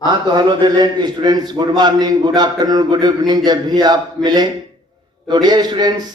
हाँ तो hello brilliant students, good morning, good afternoon, good evening, जब भी आप मिले। तो डियर स्टूडेंट्स,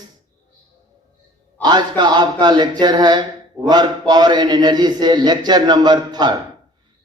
आज का आपका लेक्चर है वर्क, पावर एंड एनर्जी से लेक्चर नंबर 3।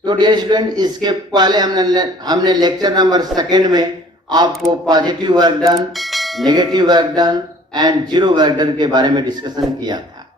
तो डियर स्टूडेंट, इसके पहले हमने लेक्चर नंबर 2 में आपको positive work done, negative work done and zero work done के बारे में डिस्कशन किया था।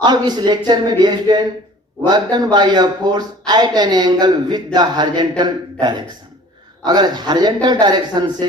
अब इस लेक्चर में dear student, work done by a force at an angle with the horizontal direction. अगर हॉरिजॉन्टल डायरेक्शन से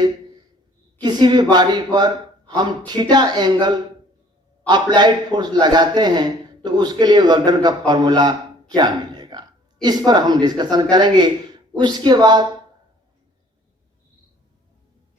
किसी भी बॉडी पर हम थीटा एंगल अप्लाइड फोर्स लगाते हैं तो उसके लिए वर्क डन का फॉर्मूला क्या मिलेगा, इस पर हम डिस्कशन करेंगे। उसके बाद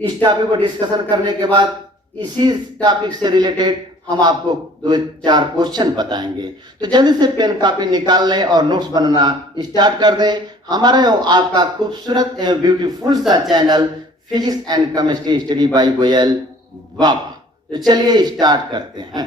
इस टॉपिक को डिस्कशन करने के बाद इसी टॉपिक से रिलेटेड हम आपको 2-4 क्वेश्चन बताएंगे। तो जल्दी से पेन कॉपी निकाल लें और नोट्स बनाना स्टार्ट कर दें। हमारा आपका खूबसूरत एवं ब्यूटीफुल सा channel physics and chemistry study by Goyal Baba. तो चलिए स्टार्ट करते हैं।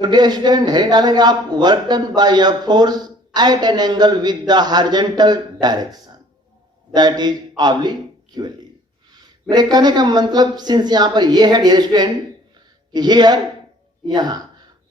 तो डियर स्टूडेंट, हेड डालेंगे आप work done by a force at an angle with the horizontal direction, that is obliquely. मेरे कहने का मतलब, सिंस यहाँ पर ये है डियर स्टूडेंट, हियर यहाँ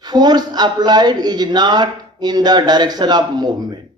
force applied is not in the direction of movement.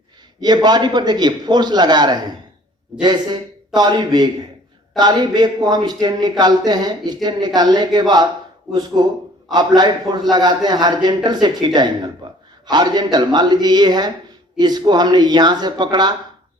ये बॉडी पर देखिए फोर्स लगा रहे हैं, जैसे ट्रॉली बैग है। ट्रॉली बैग को हम स्टैंड निकालते हैं, स्टैंड निकालने के बाद उसको अप्लाइड फोर्स लगाते हैं हॉरिजॉन्टल से थीटा एंगल पर। हॉरिजॉन्टल मान लीजिए ये है, इसको हमने यहां से पकड़ा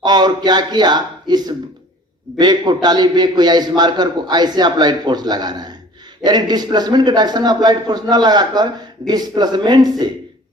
और क्या किया, इस बैग को, ट्रॉली बैग को या इस मार्कर को ऐसे अप्लाइड फोर्स लगा रहे हैं। यानी डिस्प्लेसमेंट के डायरेक्शन में अप्लाइड फोर्स ना लगाकर डिस्प्लेसमेंट से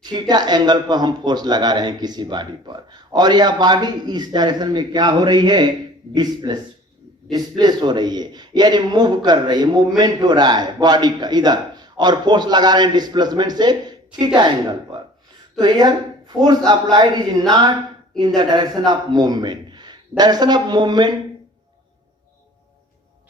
थीटा एंगल पर हम फोर्स लगा रहे हैं किसी बॉडी पर, और यह बॉडी इस डायरेक्शन में क्या हो रही है, डिस्प्लेस हो रही है, यानी मूव कर रही है, मूवमेंट हो रहा है बॉडी का इधर, और फोर्स लगा रहे हैं डिस्प्लेसमेंट से थीटा एंगल पर। तो here force applied is not in the direction of movement. Direction of movement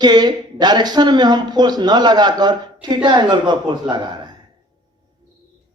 के डायरेक्शन में हम फोर्स न लगाकर थीटा एंगल पर फोर्स लगा रहे हैं,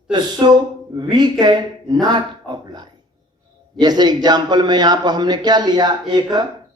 तो so we can not apply. जैसे एग्जांपल में यहां पर हमने क्या लिया, एक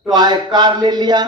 टॉय कार ले लिया,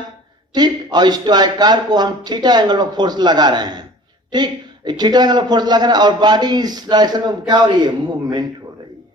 ठीक, और इस टॉय कार को हम थीटा एंगल पर फोर्स लगा रहे हैं, ठीक, थीटा एंगल पर फोर्स लगा रहे हैं और बॉडी इस डायरेक्शन में क्या हो रही है, मूवमेंट हो रही है,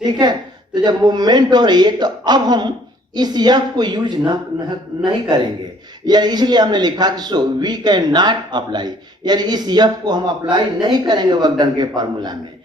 ठीक है। तो जब मूवमेंट हो रही है तो अब हम इस एफ को यूज नहीं करेंगे, यानी इसलिए हमने लिखा कि so we can not apply, यानी इस एफ को हम अप्लाई नहीं करेंगे वर्क डन के फार्मूला में।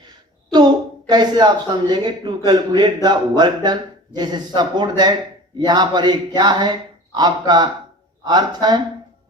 तो कैसे आप समझेंगे, to calculate the work done, जैसे सपोर्ट दैट यहां पर एक क्या है, आपका अर्थ है,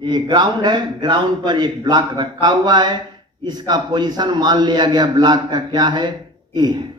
ये ग्राउंड है, ग्राउंड पर एक ब्लॉक रखा हुआ है, इसका पोजीशन मान लिया गया ब्लॉक का क्या है, ए है,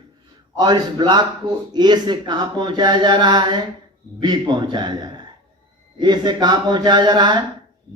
और इस ब्लॉक को ए से कहां पहुंचाया जा रहा है, बी पहुंचाया जा रहा है। ए से कहां पहुंचाया जा रहा है,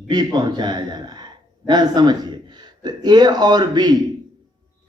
बी पहुंचाया जा रहा है। ध्यान समझिए, तो ए और बी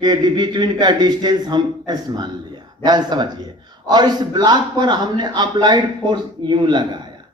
के बिटवीन का डिस्टेंस हम एस मान लिया, ध्यान समझिए, और इस ब्लॉक पर हमने अप्लाइड फोर्स यू लगाया।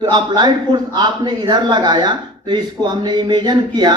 तो अप्लाइड फोर्स आपने इधर लगाया, तो इसको हमने इमेजिन किया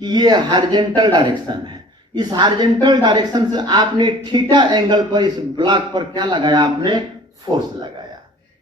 कि ये हॉरिजॉन्टल डायरेक्शन है, इस हॉरिजॉन्टल डायरेक्शन से आपने थीटा एंगल पर इस ब्लॉक पर क्या लगाया, आपने फोर्स लगाया।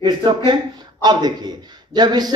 It's okay. अब देखिए, जब इस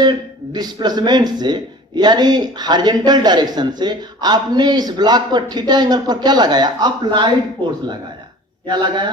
डिस्प्लेसमेंट से यानी हॉरिजॉन्टल डायरेक्शन से आपने इस ब्लॉक पर थीटा एंगल पर क्या लगाया, अप्लाइड फोर्स लगाया। क्या लगाया,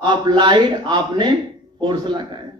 अप्लाइड आपने फोर्स लगाया।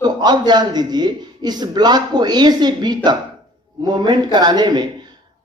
तो अब ध्यान दीजिए, इस ब्लॉक को ए से बी तक मूवमेंट कराने में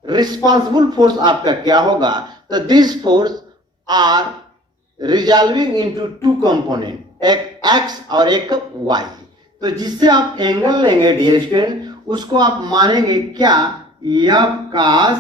रिस्पॉन्सिबल फोर्स आपका क्या होगा, तो this force are resolving into two component, एक एक्स और एक वाई। तो जिससे आप एंगल लेंगे डियर स्टूडेंट, उसको आप मानेंगे क्या, एफ कॉस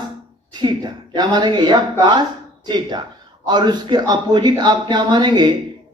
थीटा। क्या मानेंगे, एफ कॉस थीटा, और उसके अपोजिट आप क्या मानेंगे,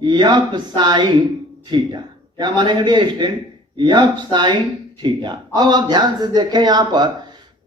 एफ साइन थीटा। क्या मानेंगे dear student, F sine theta. अब आप ध्यान से देखें यहां पर,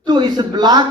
तो इस ब्लॉक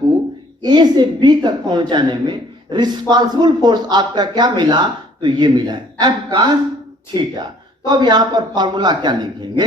को ए से बी तक पहुंचाने में रिस्पॉन्सिबल फोर्स आपका क्या मिला, तो ये मिला एफ कॉस थीटा। तो अब यहां पर फॉर्मूला क्या लिखेंगे,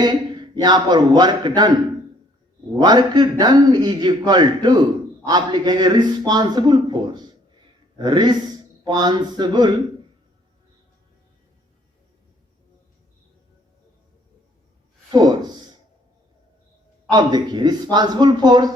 यहां पर work done is equal to, आप लिखेंगे रिस्पॉन्सिबल फोर्स, रिस्पॉन्सिबल अब देखिए रिस्पांसिबल फोर्स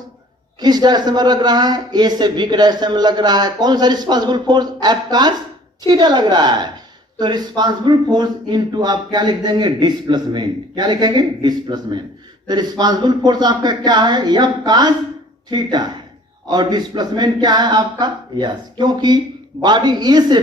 किस डायरेक्शन में लग रहा है, ए से बी के डायरेक्शन में लग रहा है। कौन सा responsible force, F cos theta लग रहा है। तो रिस्पांसिबल फोर्स इनटू आप क्या लिख देंगे, डिस्प्लेसमेंट। क्या लिखेंगे, डिस्प्लेसमेंट। तो रिस्पांसिबल फोर्स आपका क्या है, एफ कास थीटा है, और डिस्प्लेसमेंट क्या है आपका, यस, क्योंकि बॉडी ए से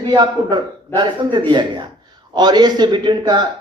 बी आपको डायरेक्शन दे दिया गया, और ए से बिटवीन का,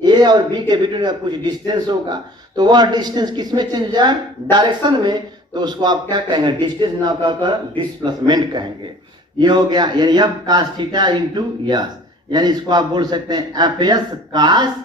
ए और बी के बिटवीन का कुछ डिस्टेंस होगा, तो वह डिस्टेंस किस में चेंज जाए, डायरेक्शन में, तो उसको आप क्या कहेंगे, डिस्टेंस ना कहकर डिस्प्लेसमेंट कहेंगे। ये हो गया, यानी F cos theta into S, यानी इसको आप बोल सकते हैं एफ एस कास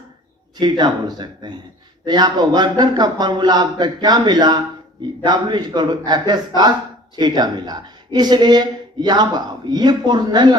थीटा बोल सकते हैं। तो यहाँ पर वर्क डन का फॉर्मूला आपका क्या मिला, W equal to F S cos theta मिला। इसलिए यहाँ पर ये फोर्स नहीं,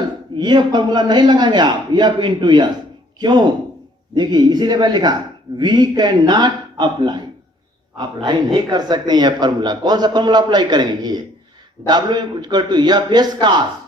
ये फॉर्मूला नहीं लगाएंगे आप, एफ इंटू यस। क्यों, देखिए इसीलिए मैं लिखा वी कैन नॉट अप्लाई नहीं कर सकते यह फॉर्मूला। कौन सा फॉर्मूला अप्लाई करेंगे, ये W equal to F S cos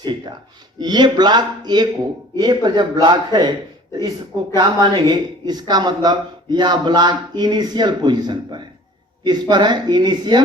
theta. ये ब्लॉक ए को, ए पर जब ब्लॉक है तो इसको क्या मानेंगे, इसका मतलब यह ब्लॉक इनिशियल पोजीशन पर है। किस पर है, इनिशियल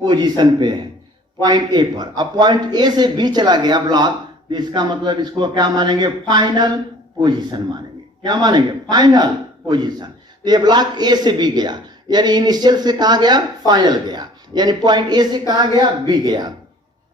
पोजीशन पे है, पॉइंट ए पर। अब पॉइंट ए से बी चला गया ब्लॉक, तो इसका मतलब इसको क्या मानेंगे, फाइनल पोजीशन मानेंगे। क्या मानेंगे, फाइनल पोजीशन। तो ये ब्लॉक ए से बी गया, यानी इनिशियल से कहा गया, फाइनल गया, यानी पॉइंट ए से कहा गया, बी गया।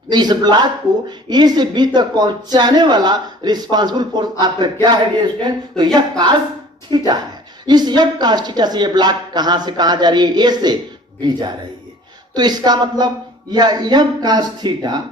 तो इस ब्लॉक को ए से बी तक पहुंचाने वाला रिस्पांसिबल फोर्स आपका क्या है डियर स्टूडेंट, तो यह कास थीटा है। इस एफ कास थीटा से ये ब्लॉक कहां से कहां जा रही है, ए से बी जा रही है। तो इसका मतलब यह एफ कास थीटा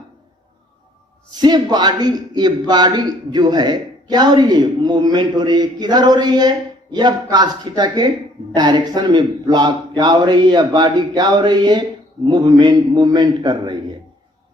से बॉडी, ये बॉडी जो है क्या हो रही है, मूवमेंट हो रही है। किधर हो रही है, एफ कास थीटा के डायरेक्शन में ब्लॉक क्या हो रही है, या बॉडी क्या हो रही है, मूवमेंट कर रही है।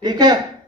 ठीक है,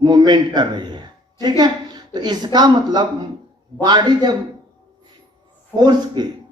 मूवमेंट कर रही है। ठीक है, तो इसका मतलब बॉडी जब फोर्स के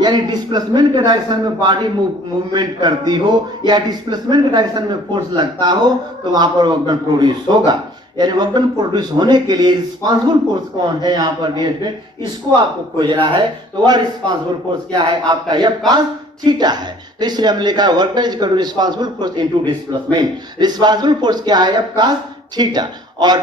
यानी डिस्प्लेसमेंट के डायरेक्शन में बॉडी मूवमेंट करती हो, या डिस्प्लेसमेंट के डायरेक्शन में फोर्स लगता हो, तो वहां पर वर्क डन प्रोड्यूस होगा। यानी वर्क डन प्रोड्यूस होने के लिए रिस्पांसिबल फोर्स कौन है यहाँ पर डियर, इसको आपको खोजना है। तो वह रिस्पांसिबल फोर्स क्या है, आपका एफ कास थीटा है। तो इसलिए हमने लिखा है work done is equal to responsible force into displacement. Responsible force क्या है, एफ कास थीटा, और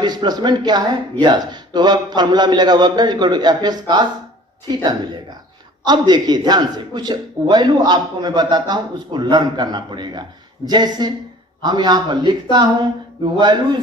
डिस्प्लेसमेंट क्या है, यस। तो वह फार्मूला मिलेगा work done equal to F S cos theta मिलेगा। अब देखिए ध्यान से, कुछ वैल्यू आपको मैं बताता हूं, उसको लर्न करना पड़ेगा। जैसे हम यहां पर लिखता हूं वैल्यू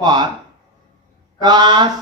फॉर कास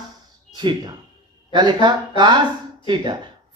थीटा। क्या लिखा, cos theta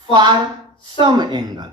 for some angle,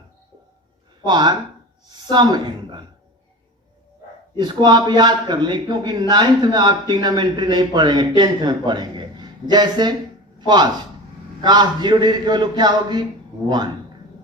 इसको आप याद कर लें, क्योंकि 9th में आप ट्रिग्नोमेट्री नहीं पढ़ेंगे, 10th में पढ़ेंगे। जैसे फर्स्ट कास 0 डिग्री की वैल्यू क्या होगी, 1।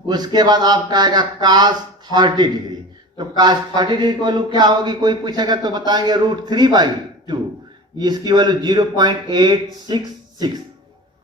उसके बाद आपका आएगा कास 30 डिग्री, तो कास 30 डिग्री की वैल्यू क्या होगी, कोई पूछेगा तो बताएंगे √3/2, इसकी वैल्यू 0.866।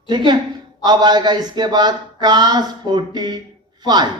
ठीक है, अब आएगा इसके बाद कास 45,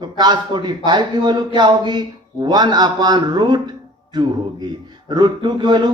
तो कास 45 की वैल्यू क्या होगी, 1/√2 होगी। √2 की वैल्यू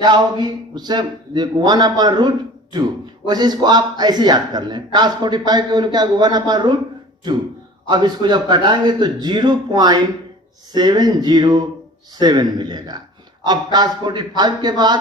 क्या होगी, उससे देखो 1/√2। वैसे इसको आप ऐसे याद कर लें, कास 45 की वैल्यू क्या होगी, 1/√2। अब इसको जब कटाएंगे तो 0.707 मिलेगा। अब कास 45 के बाद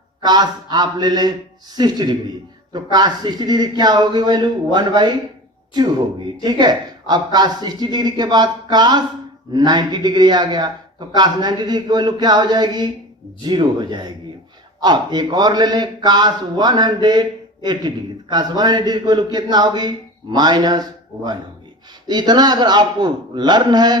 कास आप ले लें 60 डिग्री, तो कास 60 डिग्री क्या होगी, वैल्यू 1/2 होगी। ठीक है, अब कास 60 डिग्री के बाद कास 90 डिग्री आ गया, तो कास 90 डिग्री की वैल्यू क्या हो जाएगी, 0 हो जाएगी। अब एक और ले लें कास 180 डिग्री, कास 180 डिग्री की वैल्यू कितना होगी, -1 होगी। इतना अगर आपको लर्न है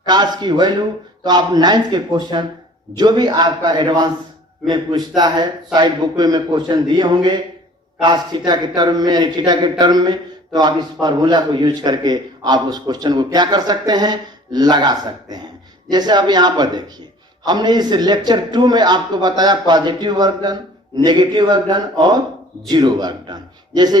कास की वैल्यू, तो आप 9th के क्वेश्चन जो भी आपका एडवांस में पूछता है, साइड बुक में क्वेश्चन दिए होंगे कास थीटा के टर्म में, यानी थीटा के टर्म में, तो आप इस फार्मूला को यूज करके आप उस क्वेश्चन को क्या कर सकते हैं, लगा सकते हैं। जैसे अब यहाँ पर देखिए, हमने इस लेक्चर 2 में आपको बताया positive work done, negative work done और जीरो वर्क डन। जैसे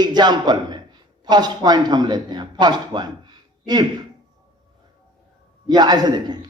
एग्जाम्पल में फर्स्ट पॉइंट हम लेते हैं, फर्स्ट पॉइंट इफ, या ऐसे देखें,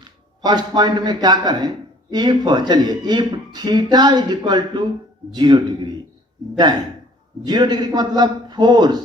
फर्स्ट पॉइंट में क्या करें, इफ, चलिए if theta is equal to 0 degree, then 0 degree का मतलब फोर्स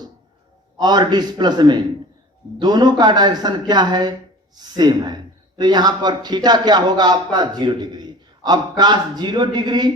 और डिस्प्लेसमेंट दोनों का डायरेक्शन क्या है, सेम है। तो यहाँ पर थीटा क्या होगा आपका 0 डिग्री। अब काश 0 डिग्री,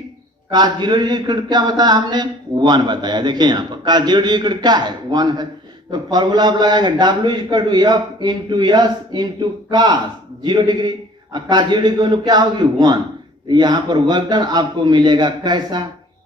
काश 0 डिग्री क्या बताया हमने, 1 बताया। देखिए यहाँ पर काश 0 डिग्री क्या है, 1 है। तो फॉर्मूला आप लगाएंगे W = F × S × cos 0 degree. cos 0 degree value क्या होगी, 1। तो यहाँ पर वर्क डन आपको मिलेगा कैसा,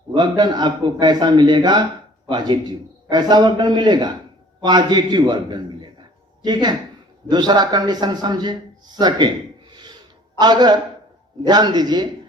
वर्क डन आपको कैसा मिलेगा, पॉजिटिव। कैसा वर्क डन मिलेगा, पॉजिटिव वर्क डन मिलेगा। ठीक है, दूसरा कंडीशन समझे। सेकेंड, अगर ध्यान दीजिए,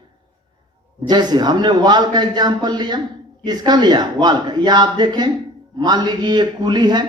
जैसे हमने वॉल का एग्जांपल लिया, किसका लिया, वॉल का। या आप देखें, मान लीजिए ये कुली है,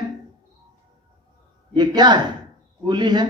ये क्या है, कुली है।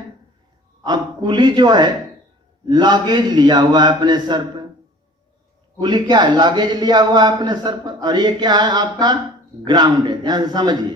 अब कुली जो है लगेज लिया हुआ है अपने सर पर, कुली क्या है, लगेज लिया हुआ है अपने सर पर, और ये क्या है आपका ग्राउंड है। ध्यान से समझिए,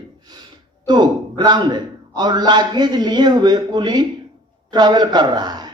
तो ग्राउंड है और लगेज लिए हुए कुली ट्रेवल कर रहा है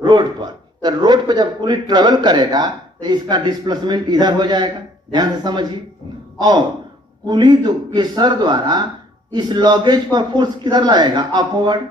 रोड पर। तो रोड पर जब कुली ट्रेवल करेगा तो इसका डिस्प्लेसमेंट इधर हो जाएगा। ध्यान से समझिए, और कुली के सर द्वारा इस लगेज पर फोर्स किधर लगेगा, अपवर्ड।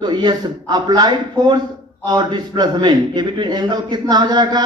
तो ये अप्लाइड फोर्स और डिस्प्लेसमेंट के बिटवीन एंगल कितना हो जाएगा,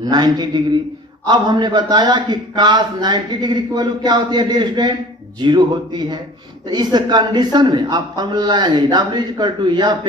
90 डिग्री। अब हमने बताया कि cos 90 डिग्री की वैल्यू क्या होती है, डियर स्टूडेंट, 0 होती है। तो इस कंडीशन में आप फॉर्मूला लगाएंगे W = F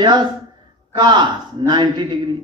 cos 90 डिग्री।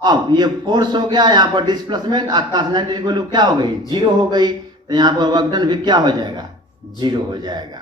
अब ये फोर्स हो गया, यहाँ पर डिस्प्लेसमेंट, cos 90 डिग्री की वैल्यू क्या हो गई, 0 हो गई। तो यहाँ पर वर्क डन भी क्या हो जाएगा, 0 हो जाएगा।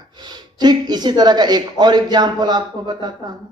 ठीक इसी तरह का एक और एग्जाम्पल आपको बताता हूं,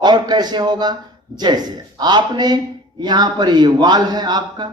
और कैसे होगा। जैसे आपने यहाँ पर ये वॉल है आपका,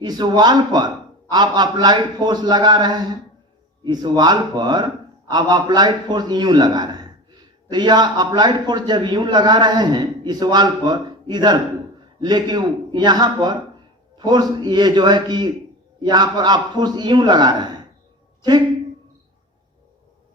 इस वॉल पर आप अप्लाइड फोर्स लगा रहे हैं, इस वॉल पर आप अप्लाइड फोर्स यूं लगा रहे हैं। तो यह अप्लाइड फोर्स जब यूं लगा रहे हैं इस वॉल पर इधर को, लेकिन यहाँ पर फोर्स ये जो है कि यहाँ पर आप फोर्स यूं लगा रहे हैं, ठीक,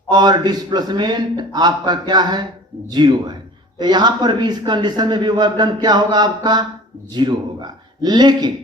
और डिस्प्लेसमेंट आपका क्या है, 0 है। तो यहां पर भी इस कंडीशन में भी वर्क डन क्या होगा आपका, 0 होगा। लेकिन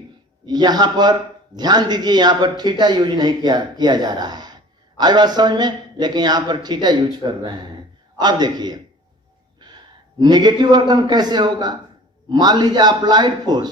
यहां पर ध्यान दीजिए, यहां पर थीटा यूज नहीं किया जा रहा है। आई बात समझ में, लेकिन यहां पर थीटा यूज कर रहे हैं। अब देखिए नेगेटिव वर्क डन कैसे होगा। मान लीजिए अप्लाइड फोर्स,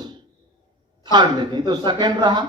थर्ड देखें तो सेकेंड रहा,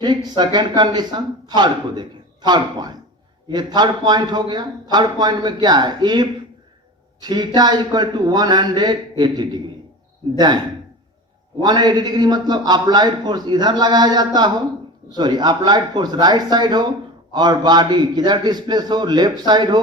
ठीक, सेकेंड कंडीशन। थर्ड को देखें, थर्ड पॉइंट, ये थर्ड पॉइंट हो गया। थर्ड पॉइंट में क्या है, if theta = 180 degree, then 180 degree मतलब अप्लाइड फोर्स इधर लगाया जाता हो, sorry applied force right side हो और बॉडी किधर डिस्प्लेस हो, लेफ्ट साइड हो,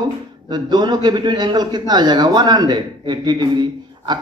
तो दोनों के बिटवीन एंगल कितना आ जाएगा, 180 डिग्री।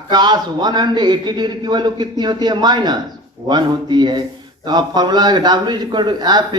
cos 180 डिग्री की वैल्यू कितनी होती है, -1 होती है। तो आप formula W = F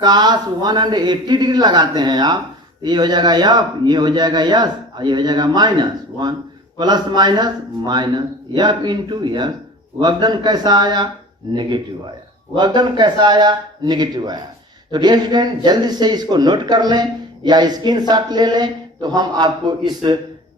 cos 180 degree लगाते हैं आप, ये हो जाएगा F, ये हो जाएगा S और ये हो जाएगा -1, plus minus minus F × S। Work done कैसा आया, नेगेटिव आया। वर्क डन कैसा आया, नेगेटिव आया। तो डियर स्टूडेंट जल्दी से इसको नोट कर लें या स्क्रीनशॉट ले लें, तो हम आपको इस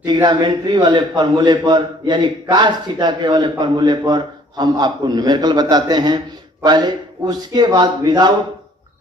ट्रिग्नोमेट्री वाले फार्मूले पर यानी cos थीटा के वाले फार्मूले पर हम आपको न्यूमेरिकल बताते हैं पहले, उसके बाद विदाउट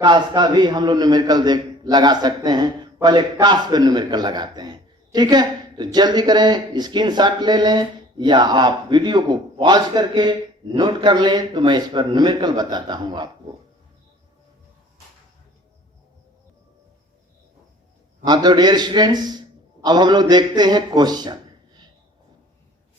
cos का भी हम लोग न्यूमेरिकल लगा सकते हैं। पहले cos पे न्यूमेरिकल लगाते हैं, ठीक है। तो जल्दी करें, स्क्रीनशॉट ले लें या आप वीडियो को पॉज करके नोट कर लें, तो मैं इस पर न्यूमेरिकल बताता हूं आपको। हाँ तो डियर स्टूडेंट्स, अब हम लोग देखते हैं क्वेश्चन।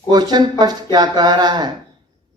क्वेश्चन फर्स्ट क्या कह रहा है,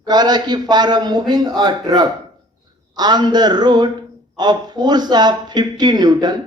कह रहा है कि for moving a truck on the road of force of 50 Newton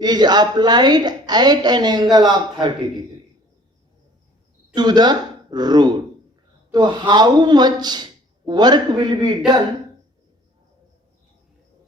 is applied at an angle of 30 degree to the road. So how much work will be done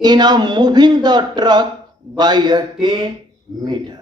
in a moving the truck by a 10 meter?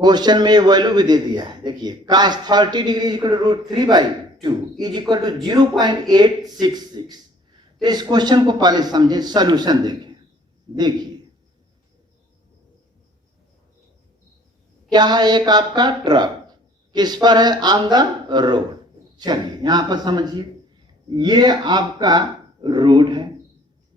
Question में value भी दे दिया है, देखिए cos 30 degree √3/2 is equal to 0.866। तो इस question को पहले समझे, सॉल्यूशन देखें। देखिए क्या है, एक आपका ट्रक किस पर है, ऑन द रोड। चलिए यहां पर समझिए, ये आपका रोड है,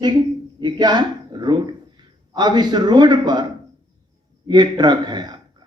ठीक है, ये क्या है, रोड। अब इस रोड पर ये ट्रक है आपका,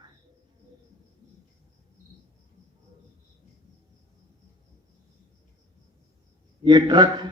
ये ट्रक है,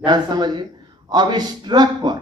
ध्यान समझिए। अब इस ट्रक पर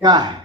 क्या है,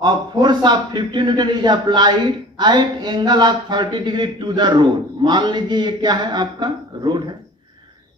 और force of 50 newton is applied at angle of 30 degree to the road. मान लीजिए ये क्या है, आपका रोड है।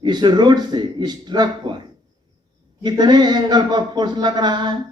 इस रोड से इस ट्रक पर कितने एंगल पर फोर्स लग रहा है,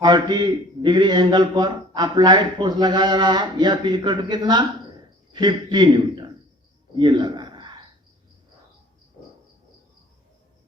30 डिग्री एंगल पर अप्लाइड फोर्स लगाया जा रहा है। यह इक्वल टू कितना, 50 न्यूटन ये लगा रहा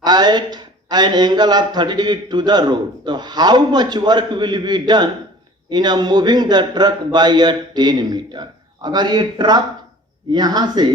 है eight an angle of 30 degree to the road. So how much work will be done in a moving the truck by a 10 meter? अगर ये ट्रक यहां से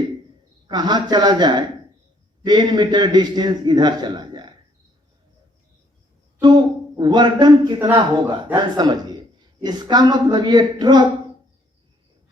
कहां चला जाए, 10 मीटर डिस्टेंस इधर चला जाए, तो वर्क डन कितना होगा, ध्यान समझिए। इसका मतलब ये ट्रक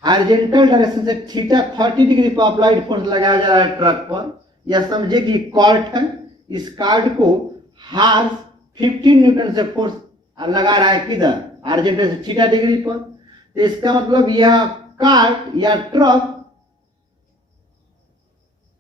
हॉरिजॉन्टल डायरेक्शन से थीटा 30 डिग्री पर अप्लाइड फोर्स लगाया जा रहा है ट्रक पर। यह समझिए कि कार्ड है, इस कार्ड को हार्स 15 न्यूटन से फोर्स लगा रहा है, किधर, हॉरिजॉन्टल से थीटा डिग्री पर। तो इसका मतलब यह कार्ड या ट्रक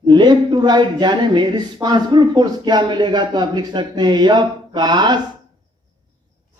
लेफ्ट टू राइट जाने में रिस्पांसिबल फोर्स क्या मिलेगा, तो आप लिख सकते हैं एफ कास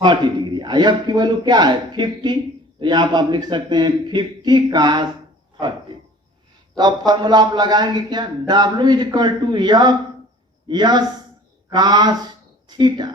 30 डिग्री। एफ की वैल्यू क्या है, 50, तो यहां पर आप लिख सकते हैं 50 कास 30। तो अब फॉर्मूला आप लगाएंगे क्या, W is equal to F S cos theta.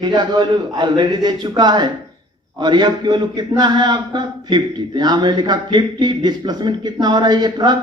Theta की वैल्यू ऑलरेडी दे चुका है, और एफ की वैल्यू कितना है आपका 50। तो यहां मैंने लिखा 50, डिस्प्लेसमेंट कितना हो रहा है ये ट्रक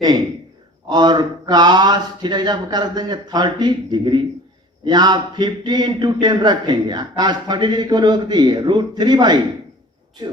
10, और कास थीटा क्या रख देंगे 30 डिग्री। यहाँ 50 इंटू 10 रखेंगे, कास 30 डिग्री की वैल्यू होती है √3/2।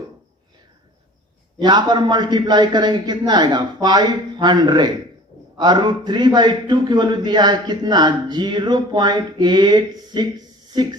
यहां पर मल्टीप्लाई करेंगे कितना आएगा 500, और √3/2 की वैल्यू दिया है कितना 0.866,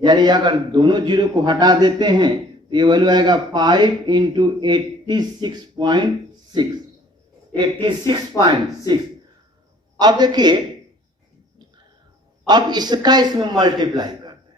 यानी अगर दोनों जीरो को हटा देते हैं तो ये वैल्यू आएगा 5 इंटू 86.6। अब देखिए, अब इसका इसमें मल्टीप्लाई कर दें,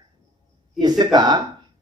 इसका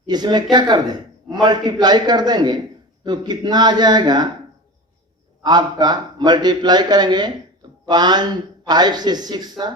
इसमें क्या कर दें, मल्टीप्लाई कर देंगे, तो कितना आ जाएगा आपका, मल्टीप्लाई करेंगे तो 5 से 6 का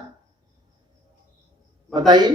बताइए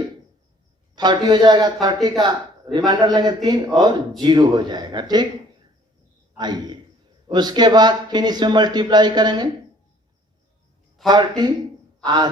30 हो जाएगा, 30 का रिमाइंडर लेंगे 3 और 0 हो जाएगा, ठीक। आइए उसके बाद फिर इसमें मल्टीप्लाई करेंगे 30 और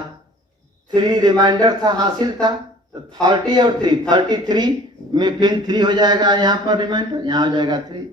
3 रिमाइंडर था, हासिल था, तो 30 और 3 33 में फिर 3 हो जाएगा, यहाँ पर रिमाइंडर यहाँ हो जाएगा 3,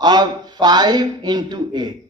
और 5 इंटू 8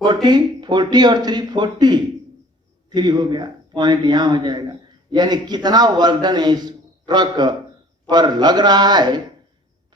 40 और 3 43 हो गया, पॉइंट यहां हो जाएगा। यानी कितना वर्क डन इस ट्रक पर लग रहा है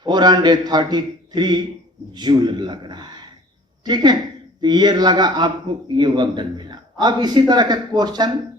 433 जूल लग रहा है, ठीक है। तो ये लगा आपको, ये वर्क डन मिला। अब इसी तरह का क्वेश्चन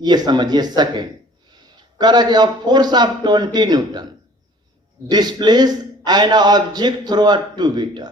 ये समझिए, सेकेंड कह रहा कि force of 20 newton displace an object through a 2 meter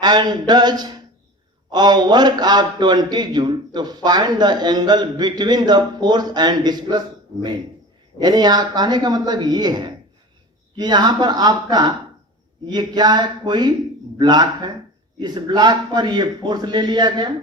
and does work of 20 joule to find the angle between the force and displacement। यानी यहाँ कहने का मतलब ये है कि यहाँ पर आपका ये क्या है, कोई ब्लॉक है, इस ब्लॉक पर ये फोर्स ले लिया गया,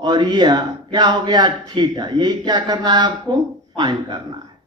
और ये क्या हो गया थीटा। यही क्या करना है आपको, फाइंड करना है,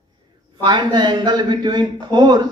find the angle between force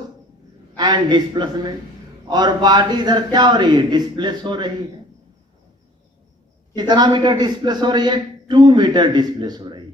and displacement. और बॉडी इधर क्या हो रही है, डिस्प्लेस हो रही है। कितना मीटर डिस्प्लेस हो रही है, 2 मीटर डिस्प्लेस हो रही है,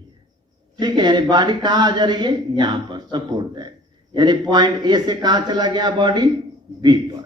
ठीक है। यानी बॉडी कहाँ आ जा रही है, यहाँ पर सपोर्ट है, यानी पॉइंट ए से कहाँ चला गया बॉडी, बी पर।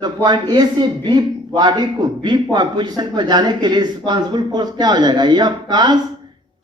तो पॉइंट ए से बी, बॉडी को बी पोजीशन पर जाने के लिए रिस्पांसिबल फोर्स क्या हो जाएगा, एफ कास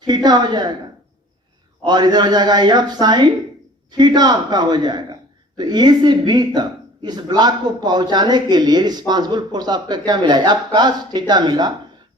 थीटा हो जाएगा, और इधर हो जाएगा एफ साइन थीटा आपका हो जाएगा। तो ए से बी तक इस ब्लॉक को पहुंचाने के लिए रिस्पांसिबल फोर्स आपका क्या मिला, एफ कास थीटा मिला।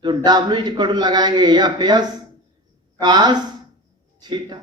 तो W इक्वल टू लगाएंगे एफ एस कास थीटा,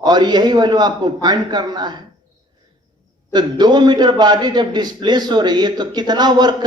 और यही वैल्यू आपको फाइंड करना है। तो 2 मीटर बॉडी जब डिस्प्लेस हो रही है तो कितना वर्क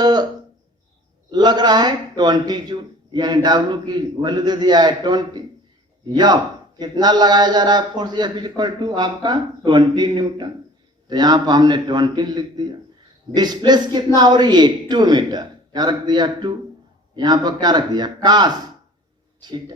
लग रहा है 20 जूल, यानी W की वैल्यू दे दिया है 20। एफ कितना लगाया जा रहा है फोर्स F इक्वल टू आपका 20 न्यूटन। तो यहाँ पर हमने 20 लिख दिया। डिस्प्लेस कितना हो रही है 2 मीटर, क्या रख दिया 2, यहाँ पर क्या रख दिया cos थीटा।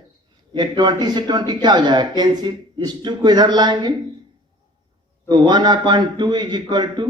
ये 20 से 20 क्या हो जाएगा कैंसिल, इस 2 को इधर लाएंगे तो 1/2 इज इक्वल टू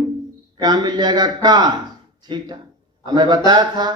क्या मिल जाएगा cos थीटा। हमें बताया था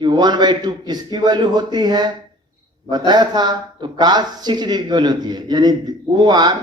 कि 1/2 किसकी वैल्यू होती है, बताया था, तो cos 60 डिग्री की वैल्यू होती है, यानी OR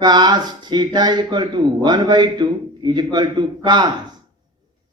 cos theta equal to 1/2 is equal to cos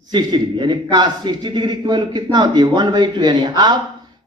60 degree, यानी cos 60 डिग्री की वैल्यू कितना होती है 1/2 यानी हाफ।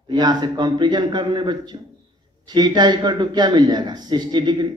तो यहां से कंपेरिजन कर ले बच्चों, थीटा इक्वल टू क्या मिल जाएगा 60 डिग्री।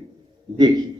देखिए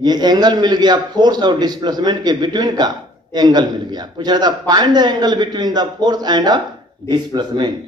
ये एंगल मिल गया फोर्स और डिस्प्लेसमेंट के बिटवीन का एंगल मिल गया। पूछ रहा था find the angle between the force and the displacement.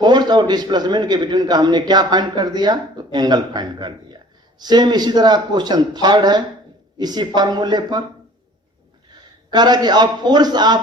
Force और डिस्प्लेसमेंट के बिटवीन का हमने क्या फाइंड कर दिया, तो एंगल फाइंड कर दिया। सेम इसी तरह क्वेश्चन थर्ड है इसी फॉर्मूले पर, कह रहा कि a force of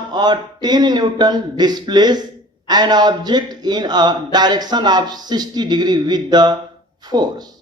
10 Newton displace an object in a direction of 60 degree with the force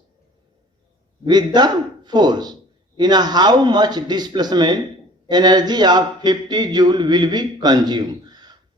in how much displacement energy of 50 joule will be consumed।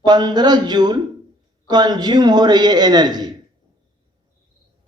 15 joule consume हो रही है एनर्जी,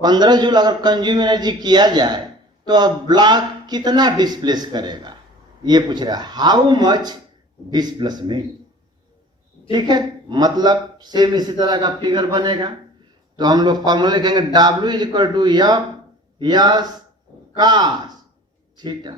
15 जूल अगर कंज्यूम एनर्जी किया जाए तो अब block कितना displace करेगा, ये पूछ रहा है हाउ मच डिस्प्लेसमेंट। ठीक है, मतलब सेम इसी तरह का फिगर बनेगा। तो हम लोग फॉर्मूला लिखेंगे W is equal to F cos theta.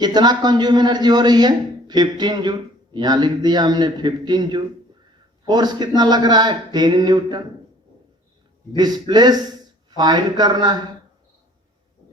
कितना कंज्यूम एनर्जी हो रही है 15 जूल, यहां लिख दिया हमने 15 जूल। फोर्स कितना लग रहा है 10 न्यूटन। डिस्प्लेस फाइंड करना है,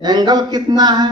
एंगल कितना है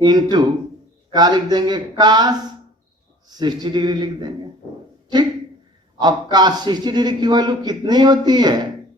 इनटू क्या लिख देंगे cos 60 डिग्री लिख देंगे। ठीक, अब cos 60 डिग्री की वैल्यू कितनी होती है,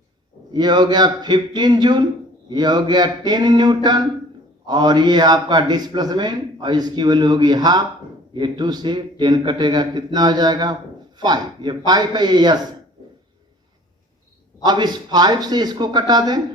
ये हो गया 15 जूल, ये हो गया 10 न्यूटन, और ये आपका डिस्प्लेसमेंट, और इसकी वैल्यू होगी हाफ। ये 2 से 10 कटेगा, कितना हो जाएगा 5, ये 5 है, ये यस। अब इस 5 से इसको कटा दें,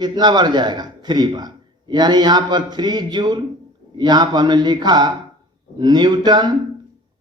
कितना बढ़ जाएगा 3 बार, यानी यहाँ पर 3 जूल, यहाँ पर हमने लिखा न्यूटन,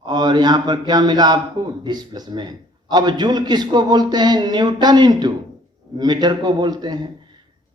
और यहाँ पर क्या मिला आपको डिस्प्लेसमेंट। अब जूल किसको बोलते हैं, न्यूटन इंटू मीटर को बोलते हैं।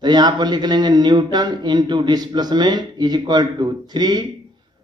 तो यहाँ पर लिख लेंगे newton into displacement is equal to 3,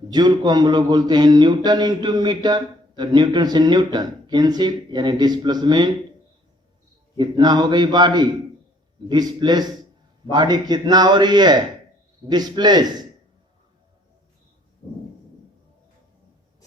joule को हम लोग बोलते हैं न्यूटन इंटू मीटर, तो न्यूटन से न्यूटन कैंसिल, यानी डिस्प्लेसमेंट कितना हो गई बॉडी डिस्प्लेस, बॉडी कितना हो रही है डिस्प्लेस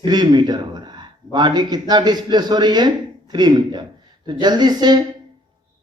3 मीटर हो रहा है, बॉडी कितना डिस्प्लेस हो रही है 3 मीटर। तो जल्दी से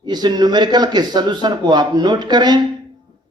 इस न्यूमेरिकल के सॉल्यूशन को आप नोट करें,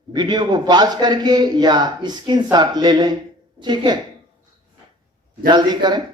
वीडियो को पॉज करके या स्क्रीनशॉट ले लें। ठीक है, जल्दी करें।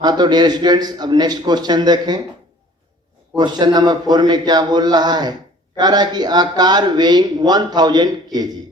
हाँ तो डियर स्टूडेंट्स, अब नेक्स्ट क्वेश्चन देखें। क्वेश्चन नंबर 4 में क्या बोल रहा है, कह रहा है कि अ कार वेइंग 1000 kg,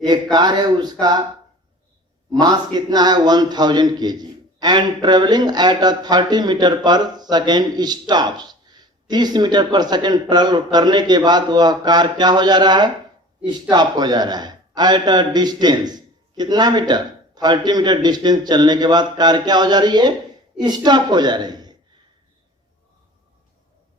एक कार है उसका मास कितना है 1000 kg, and travelling at 30 meter per second stops, 30 meter per second travel करने के बाद वह कार क्या हो जा रहा है स्टॉप हो जा रहा है एट अ डिस्टेंस, कितना मीटर 30 मीटर डिस्टेंस चलने के बाद कार क्या हो जा रही है स्टॉप हो जा रही है।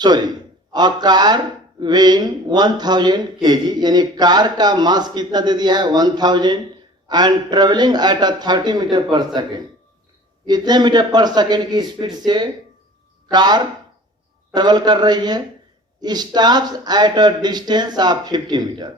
Sorry, a car weighing 1000 kg, यानी कार का मास कितना दे दिया है 1000, and travelling at 30 meter per second, इतने मीटर पर सेकेंड की स्पीड से कार ट्रेवल कर रही है, stops at a distance of 50 meter,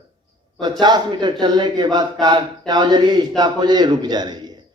50 meter चलने के बाद कार क्या हो जा रही है स्टॉप हो जा रही है, रुक जा रही है।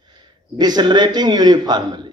डिसेलरेटिंग यूनिफॉर्मली,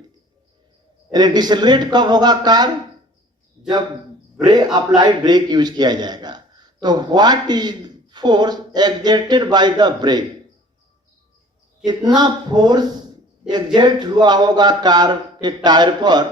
यानी डिसेलरेट कब होगा कार, जब ब्रेक अप्लाइड ब्रेक यूज किया जाएगा। तो what is force exerted by the brake, कितना फोर्स एग्जर्ट हुआ होगा कार के टायर पर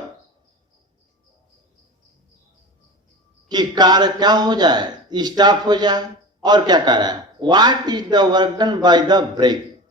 कि कार क्या हो जाए स्टॉप हो जाए, और क्या कर रहा है what is the work done by the brake.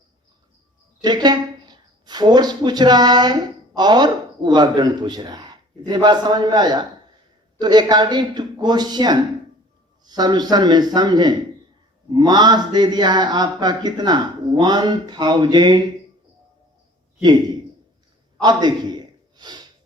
ठीक है, फोर्स पूछ रहा है और वर्क डन पूछ रहा है। इतनी बात समझ में आया। तो अकॉर्डिंग टू क्वेश्चन सॉल्यूशन में समझें, मास दे दिया है आपका कितना 1000 kg। अब देखिए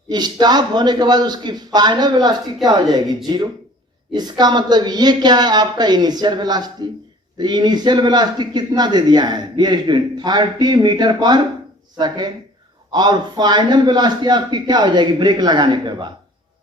स्टॉप होने के बाद उसकी फाइनल वेलोसिटी क्या हो जाएगी 0। इसका मतलब ये क्या है आपका इनिशियल वेलोसिटी। तो इनिशियल वेलोसिटी कितना दे दिया है dear student 30 meter per second, और फाइनल वेलोसिटी आपकी क्या हो जाएगी ब्रेक लगाने के बाद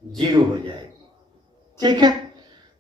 0 हो जाएगी। ठीक है,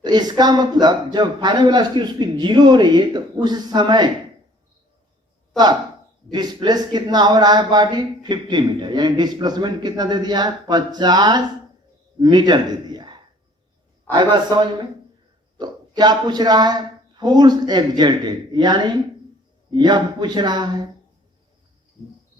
तो इसका मतलब जब फाइनल वेलोसिटी उसकी 0 हो रही है तो उस समय तक डिस्प्लेस कितना हो रहा है बॉडी 50 मीटर, यानी डिस्प्लेसमेंट कितना दे दिया है 50 मीटर दे दिया है। आई बात समझ में। तो क्या पूछ रहा है फोर्स एक्सर्टेड, यानी यह पूछ रहा है।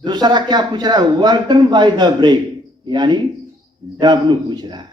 दूसरा क्या पूछ रहा है work done by the brake, यानी W पूछ रहा है।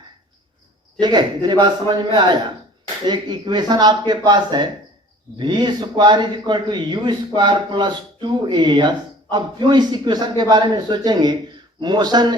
ठीक है, इतनी बात समझ में आया। एक इक्वेशन आपके पास है v square is equal to u square plus 2as। अब क्यों इस इक्वेशन के बारे में सोचेंगे, मोशन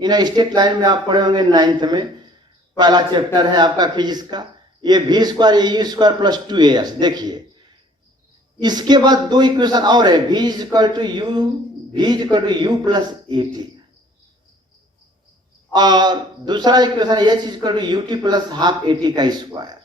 इन स्ट्रेट लाइन में आप पढ़े होंगे 9th में, पहला चैप्टर है आपका फिजिक्स का। ये v स्क्वायर ये u स्क्वायर प्लस 2as। देखिए इसके बाद दो इक्वेशन और है v is equal to u plus 80, और दूसरा equation h is equal to ut plus half 80 का स्क्वायर।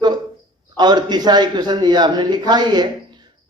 तो और तीसरा इक्वेशन ये आपने लिखा ही है।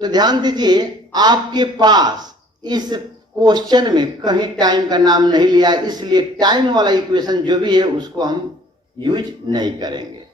तो ध्यान दीजिए आपके पास इस क्वेश्चन में कहीं टाइम का नाम नहीं लिया, इसलिए टाइम वाला इक्वेशन जो भी है उसको हम यूज नहीं करेंगे।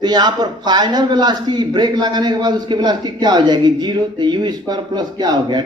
तो यहाँ पर फाइनल वेलोसिटी ब्रेक लगाने के बाद उसकी वेलोसिटी क्या हो जाएगी 0। तो u स्क्वायर प्लस क्या हो गया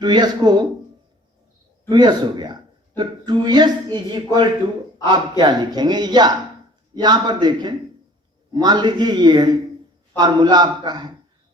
2s को 2s हो गया। तो 2s इज इक्वल टू आप क्या लिखेंगे, या यहाँ पर देखें मान लीजिए ये फार्मूला आपका है।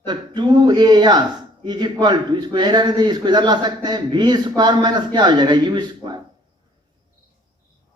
तो 2as इज इक्वल टू, इसको इधर रहने दे, इसको इधर ला सकते हैं, v स्क्वायर माइनस क्या हो जाएगा u स्क्वायर।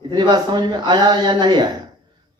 इतनी बात समझ में आया या नहीं आया।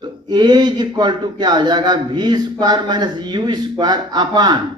तो a इज इक्वल टू क्या हो जाएगा v square minus u square upon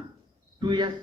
2s।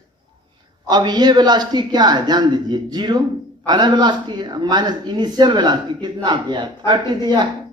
अब ये वेलोसिटी क्या है ध्यान दीजिए 0 फाइनल वेलोसिटी है, माइनस इनिशियल वेलोसिटी कितना दिया है 30 दिया है।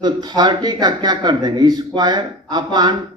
तो 30 का क्या कर देंगे स्क्वायर अपान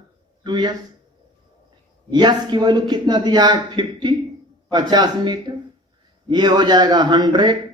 2s। यस की वैल्यू कितना दिया है 50 मीटर, ये हो जाएगा 100,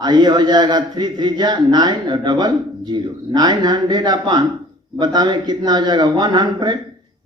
और ये हो जाएगा 3 3 जा 9 और डबल 0, 900 अपान बतावे कितना हो जाएगा 100,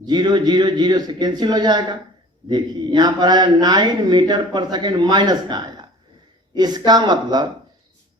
0 0 0 से कैंसिल हो जाएगा। देखिए यहाँ पर आया 9 मीटर पर सेकेंड माइनस का आया, इसका मतलब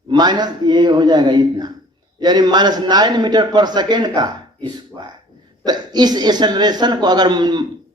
माइनस ये हो जाएगा इतना, यानी माइनस 9 मीटर पर सेकेंड का स्क्वायर। तो इस एक्सेलरेशन को अगर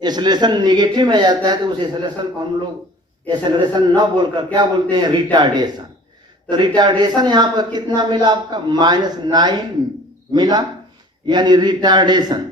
एक्सेलरेशन नेगेटिव में जाता है तो उस एक्सेलरेशन को हम लोग एक्सेलरेशन न बोलकर क्या बोलते हैं रिटार्डेशन। तो रिटार्डेशन यहाँ पर कितना मिला आपका -9 मिला, यानी रिटार्डेशन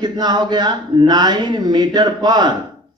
कितना हो गया 9 मीटर पर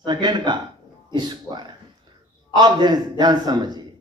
सेकेंड का स्क्वायर। अब ध्यान समझिए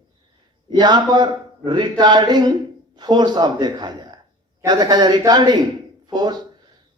यहाँ पर रिटार्डिंग फोर्स अब देखा जाए, क्या देखा जाए रिटार्डिंग फोर्स,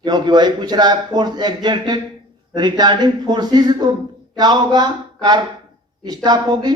क्योंकि वही पूछ रहा है फोर्स एक्सर्टेड। रिटार्डिंग फोर्सेस तो क्या होगा कार स्टॉप होगी।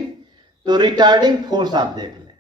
तो रिटार्डिंग फोर्स आप देख लें,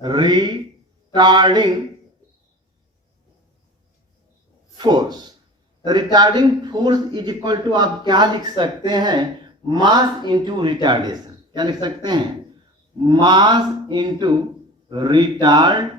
retarding force is equal to आप क्या लिख सकते हैं मास इंटू रिटार्डेशन। क्या लिख सकते हैं मास इंटू रिटार्डेशन।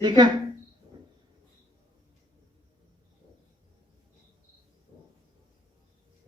ठीक है,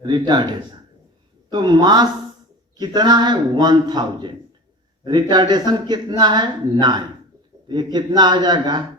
रिटार्डेशन। तो मास कितना है 1000, रिटार्डेशन कितना है 9, ये कितना आ जाएगा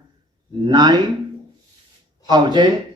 9000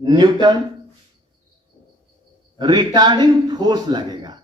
न्यूटन रिटार्डिंग फोर्स लगेगा।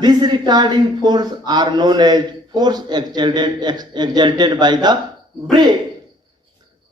This retarding force are known as force exerted by the brake.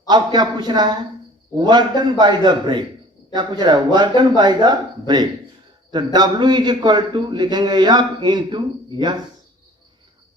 अब क्या पूछ रहा है work done by the brake, क्या पूछ रहा है work done by the brake. तो W इज इक्वल टू लिखेंगे F इंटू यस।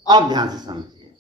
अब ध्यान से समझिए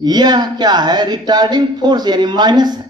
यह क्या है रिटार्डिंग फोर्स यानी माइनस है,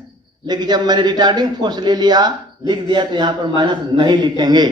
लेकिन जब मैंने रिटार्डिंग फोर्स लिख दिया तो यहाँ पर माइनस नहीं लिखेंगे,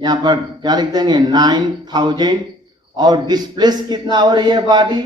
यहाँ पर क्या लिख देंगे 9000 और डिस्प्लेस कितना हो रही है बॉडी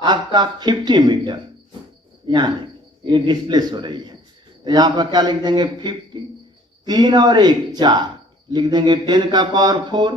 आपका 50 मीटर, यानी ये डिस्प्लेस हो रही है। तो यहाँ पर क्या लिख देंगे 50, 3 और 1 4, लिख देंगे 10 का पावर 4,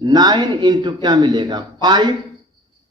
9 इंटू क्या मिलेगा 5,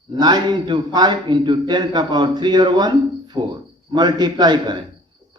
9 इंटू 5 इंटू 10 का पावर 3 और 1 4, मल्टीप्लाई करें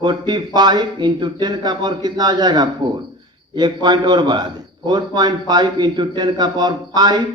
45 इंटू 10 का पावर कितना आ जाएगा 4, एक पॉइंट और बढ़ा दें 4.5 इंटू 10 का पावर 5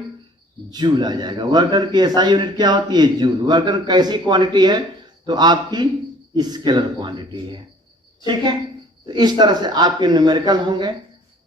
जूल आ जाएगा। वर्क की एसआई यूनिट क्या होती है जूल। वर्क कैसी क्वांटिटी है तो आपकी स्केलर क्वांटिटी है, ठीक है। तो इस तरह से आपके न्यूमेरिकल होंगे।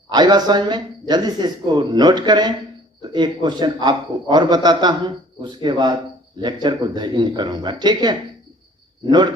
आई बात समझ में, जल्दी से इसको नोट करें। तो एक क्वेश्चन आपको और बताता हूं, उसके बाद लेक्चर को एंड करूंगा, ठीक है। नोट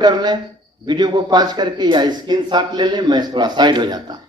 कर लें वीडियो को पॉज करके या स्क्रीनशॉट ले लें, मैं थोड़ा साइड हो जाता हूं।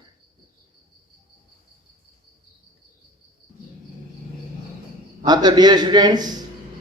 हाँ तो डियर स्टूडेंट्स,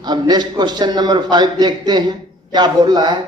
अब नेक्स्ट क्वेश्चन नंबर 5 देखते हैं क्या बोल रहा है।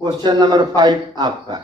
क्वेश्चन नंबर 5 आपका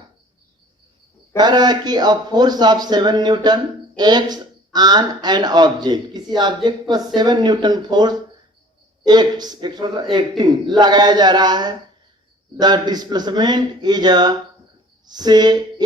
कह रहा है कि a force of 7 Newton acts on an object, किसी ऑब्जेक्ट पर 7 न्यूटन फोर्स एक्टिंग लगाया जा रहा है। द डिस्प्लेसमेंट इज से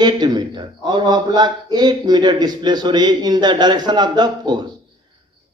8 मीटर और वह ब्लॉक 8 मीटर डिस्प्लेस हो रही है इन the direction of the force,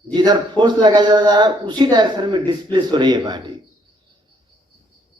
जिधर फोर्स लगाया जा रहा है उसी डायरेक्शन में डिस्प्लेस हो रही है body.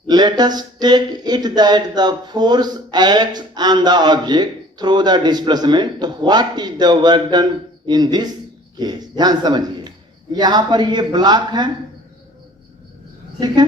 Let us take it that the force acts on the object through the displacement. What is the work done in this case? ध्यान समझिए, यहाँ पर ये ब्लॉक है, ठीक है,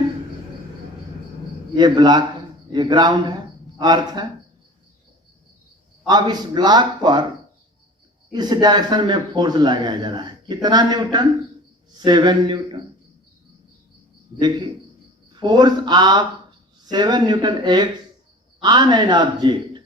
ये ब्लॉक है, ये ग्राउंड है, अर्थ है। अब इस ब्लॉक पर इस डायरेक्शन में फोर्स लगाया जा रहा है, कितना न्यूटन 7 न्यूटन। देखिए force of 7 Newton act on an object,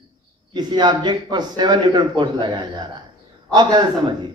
किसी ऑब्जेक्ट पर 7 न्यूटन फोर्स लगाया जा रहा है। अब ध्यान समझिए,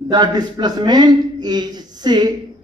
द डिस्प्लेसमेंट इज से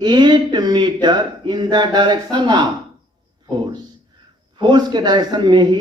8 metre in the direction of force, force के डायरेक्शन में ही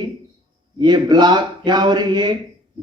ये ब्लॉक क्या हो रही है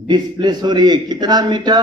डिस्प्लेस हो रही है, कितना मीटर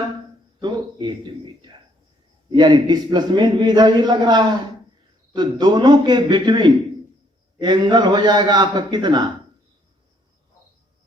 तो 8 मीटर, यानी डिस्प्लेसमेंट भी इधर ही लग रहा है। तो दोनों के बिटवीन एंगल हो जाएगा आपका कितना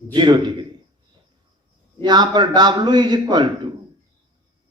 0 डिग्री। यहां पर W इज इक्वल टू,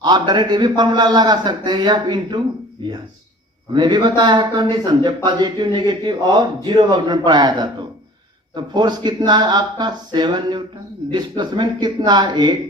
आप डायरेक्ट ये भी फॉर्मूला लगा सकते हैं F इंटू यस। हमने भी बताया है कंडीशन, जब पॉजिटिव नेगेटिव और 0 वक्त पढ़ाया था। तो फोर्स कितना है आपका 7 न्यूटन, डिस्प्लेसमेंट कितना है 8,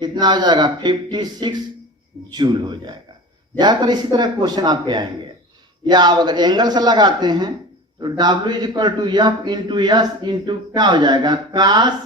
कितना आ जाएगा 56 जूल हो जाएगा। ज्यादातर इसी तरह क्वेश्चन आपके आएंगे, या आप अगर एंगल से लगाते हैं तो W is equal to F into S into क्या हो जाएगा cos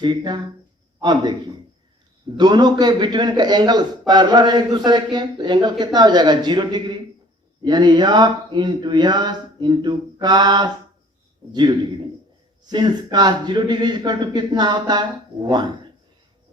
थीटा। अब देखिए दोनों के बिटवीन का एंगल पैरेलल है एक दूसरे के, तो एंगल कितना हो जाएगा 0 डिग्री, यानी F into S into cos 0 degree. Since cos 0 degree is equal to कितना होता है 1,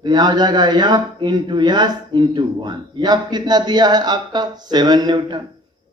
तो यहाँ हो जाएगा F into S into 1। F कितना दिया है आपका 7 न्यूटन,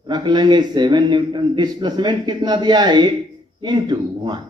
रख लेंगे 7 न्यूटन। डिस्प्लेसमेंट कितना दिया है 8 इंटू 1,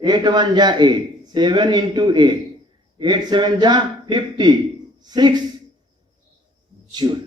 8 1 जा 8, 7 इंटू 8, 8 7 जा 56 जूल।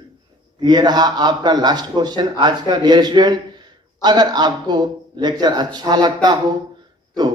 ये रहा आपका लास्ट क्वेश्चन आज का। डियर स्टूडेंट, अगर आपको लेक्चर अच्छा लगता हो तो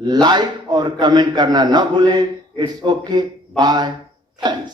लाइक और कमेंट करना ना भूलें। It's okay, bye, thanks.